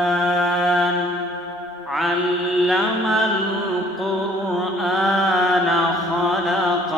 الرحمن علم القرآن خلق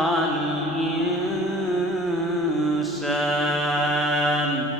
الإنسان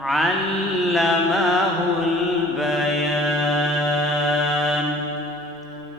علمه البيان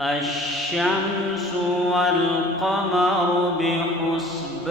الشمس والقمر بحسبان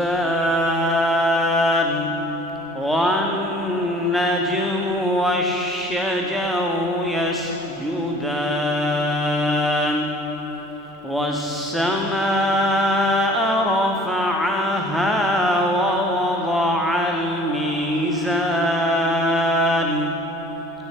والنجم والشجر يسجدان والسماء رفعها ووضع الميزان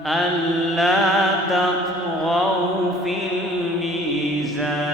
ألا تطغوا في الميزان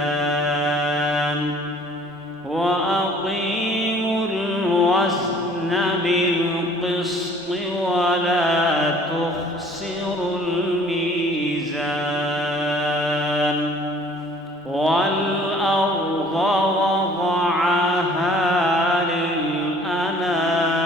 وأقيموا الوزن بالقسط ولا تخسروا الميزان والأرض وضعها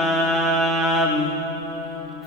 للأنام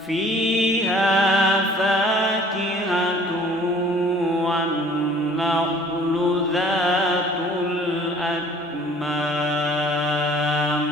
فيها فاكهة والنخل ذات الأكمام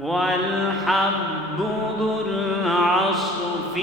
والحب ذو العصف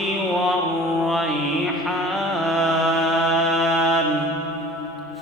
والريحان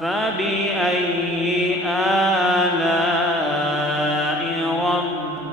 فبأي آلاء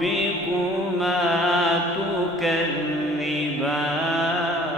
ربكما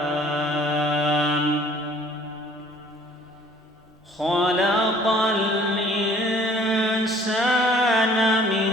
تكذبان خلق الإنسان من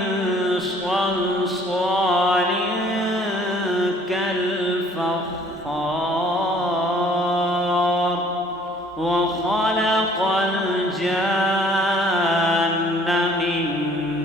صلصال كالفخار وخلق الجان من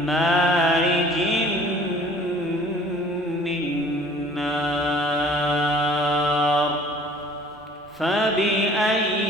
مارج من نار فبأي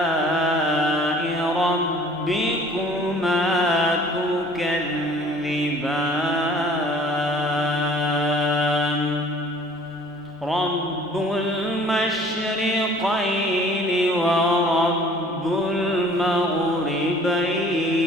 آلاء ربكما تكذبان رب المشرقين ورب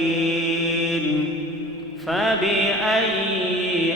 المغربين فبأي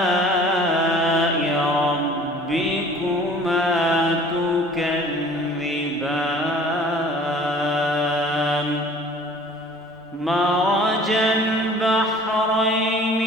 آلاء ربكما تكذبان مرج البحرين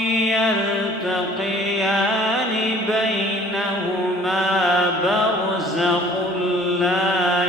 يلتقيان بينهما برزخ لا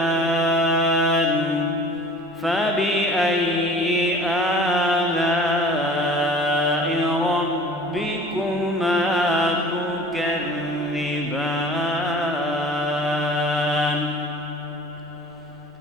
يبغيان فبأي آلاء ربكما تكذبان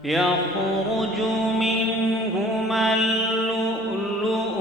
يخرج منهما اللؤلؤ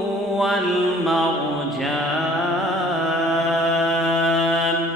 والمرجان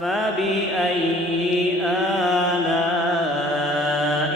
فبأي آلاء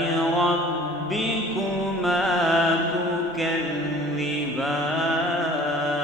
ربكما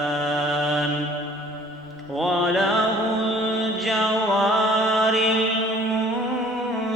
تكذبان وله الجوار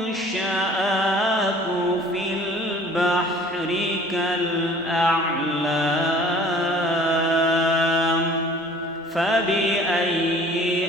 المنشآت في البحر كالأعلام فبأي